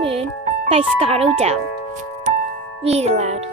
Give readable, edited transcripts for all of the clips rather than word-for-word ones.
Moon by Scott Odell. Read aloud.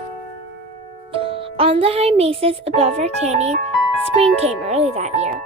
On the high mesas above our canyon, spring came early that year.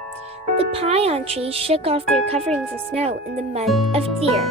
The pion trees shook off their coverings of snow in the month of Deer.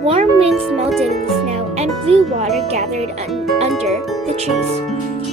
Warm winds melted in the snow, and blue water gathered under the trees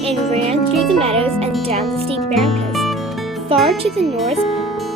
and ran through the meadows and down the steep barrancas. Far to the north,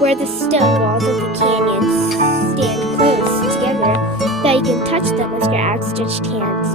where the stone walls of the canyon stand close together that you can touch them with your outstretched hands.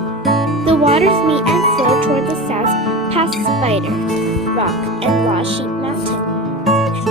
The waters meet and flow toward the south past Spider Rock and Lost Sheep Mountain.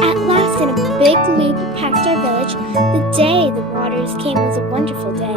At last, in a big loop past our village, the day the waters came was a wonderful day.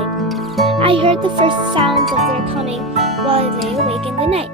I heard the first sounds of their coming while I lay awake in the night.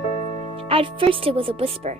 At first it was a whisper,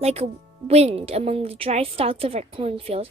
like a wind among the dry stalks of our cornfield.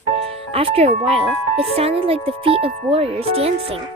After a while, it sounded like the feet of warriors dancing.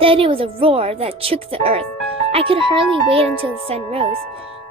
Then it was a roar that shook the earth. I could hardly wait until the sun rose.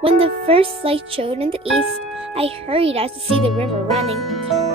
When the first light showed in the east, I hurried out to see the river running.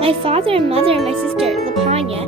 My father and mother and my sister, Lapanya,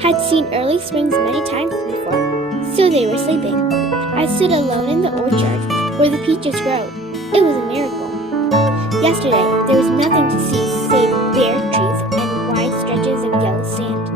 had seen early springs many times before, so they were sleeping. I stood alone in the orchard where the peaches grow. It was a miracle. Yesterday, there was nothing to see save bare trees and wide stretches of yellow sand.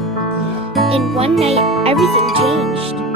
In one night, everything changed.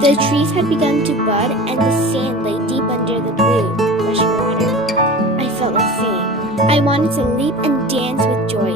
The trees had begun to bud, and the sand lay deep under the blue, rushing water. I felt like singing. I wanted to leap and dance with joy.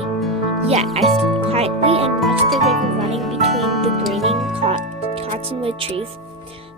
Yet I stood quietly and watched the river running between the greening cottonwood trees,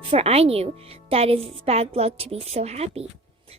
for I knew that it is bad luck to be so happy.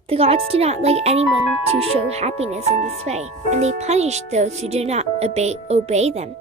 The gods do not like anyone to show happiness in this way, and they punish those who do not obey them.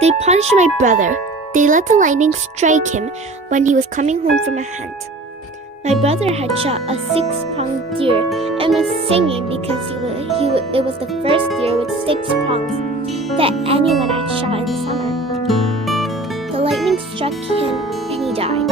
They punished my brother. They let the lightning strike him when he was coming home from a hunt. My brother had shot a 6-pronged deer and was singing because it was the first deer with 6 prongs that anyone had shot in the summer. The lightning struck him and he died.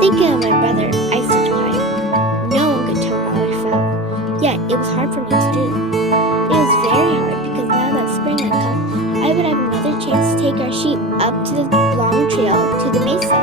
Thinking of my brother, I stood quiet. No one could tell how I felt, yet it was hard for me to do. It was very hard because now that spring had come, I would have another chance to take our sheep up to the long trail to the mesa.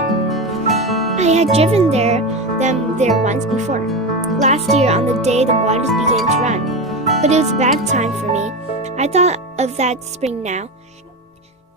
I had driven them there once before, last year on the day the waters began to run, but it was a bad time for me. I thought of that spring now.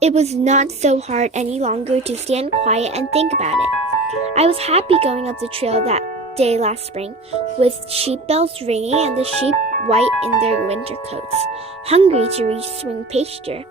It was not so hard any longer to stand quiet and think about it. I was happy going up the trail that day last spring, with sheep bells ringing and the sheep white in their winter coats, hungry to reach swing pasture.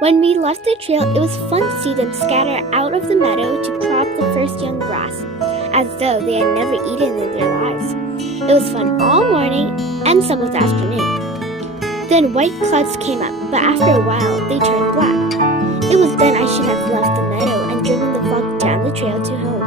When we left the trail, it was fun to see them scatter out of the meadow to crop the first young grass, as though they had never eaten in their lives. It was fun all morning and some of the afternoon. Then white clouds came up, but after a while, they turned black. It was then I should have left the meadow and driven the flock down the trail to home.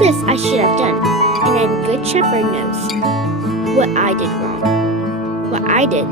This I should have done, and a good shepherd knows what I did wrong. What I did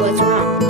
was wrong.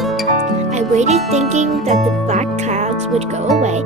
I waited thinking that the black clouds would go away,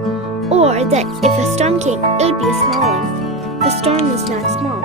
or that if a storm came, it would be a small one. The storm was not small.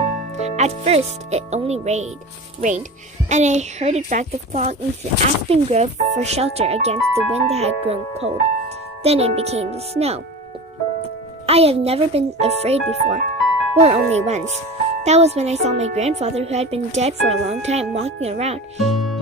At first, it only rained, and I herded back the flock into the aspen grove for shelter against the wind that had grown cold. Then it became the snow. I have never been afraid before, or only once. That was when I saw my grandfather, who had been dead for a long time, walking around.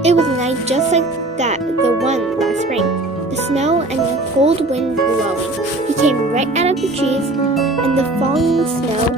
It was a night just like the one last spring. The snow and the cold wind blowing. He came right out of the trees and the falling snow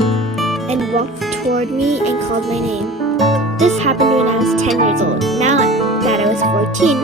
and walked toward me and called my name. This happened when I was 10 years old. Now that I was 14,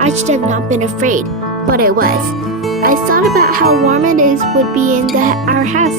I should have not been afraid, but I was. I thought about how warm it would be in our house.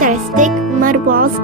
That has thick mud walls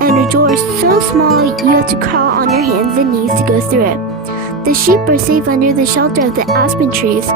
and a door so small you have to crawl on your hands and knees to go through it. The sheep were safe under the shelter of the aspen trees.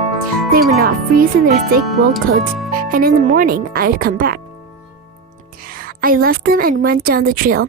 They would not freeze in their thick wool coats, and in the morning I would come back. I left them and went down the trail.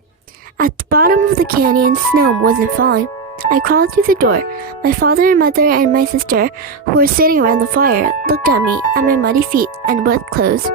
At the bottom of the canyon, snow wasn't falling. I crawled through the door. My father and mother and my sister, who were sitting around the fire, looked at me, at my muddy feet and wet clothes,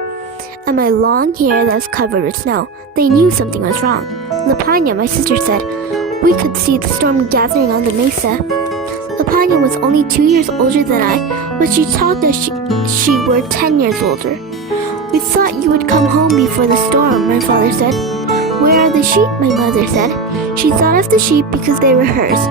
and my long hair that was covered with snow. They knew something was wrong. Lapanya, my sister, said, "We could see the storm gathering on the mesa." Lapanya was only 2 years older than I, but she talked as she were 10 years older. "We thought you would come home before the storm," my father said. "Where are the sheep?" my mother said. She thought of the sheep because they were hers.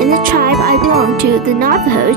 In the tribe I belong to, the Navajos,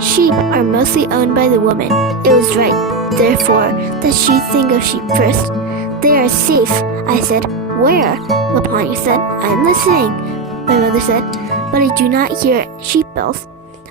sheep are mostly owned by the woman. It was right, therefore, that she think of sheep first. "They are safe," I said. "Where?" Lapanya said. "I'm listening," my mother said, "but I do not hear sheep bells."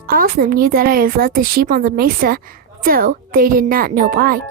All of them knew that I had left the sheep on the mesa, though they did not know why.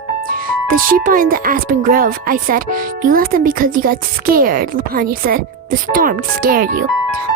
"The sheep are in the aspen grove," I said. "You left them because you got scared," Lapanya said. "The storm scared you."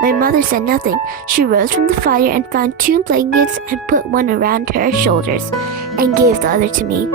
My mother said nothing. She rose from the fire and found 2 blankets and put one around her shoulders and gave the other to me.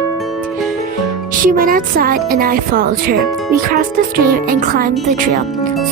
She went outside and I followed her. We crossed the stream and climbed the trail.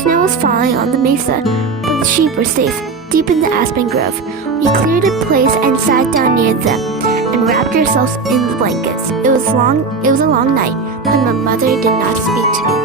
Snow was falling on the mesa, but the sheep were safe, deep in the aspen grove. We cleared a place and sat down near them and wrapped ourselves in the blankets. It was a long night, but my mother did not speak to me.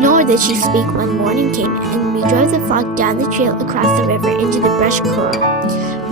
Nor did she speak when morning came and we drove the flock down the trail across the river into the brush corral.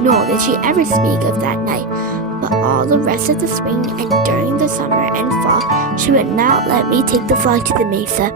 Nor did she ever speak of that night, but all the rest of the spring and during the summer and fall she would not let me take the flock to the mesa.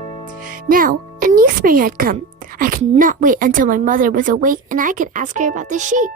Now, a new spring had come. I could not wait until my mother was awake and I could ask her about the sheep.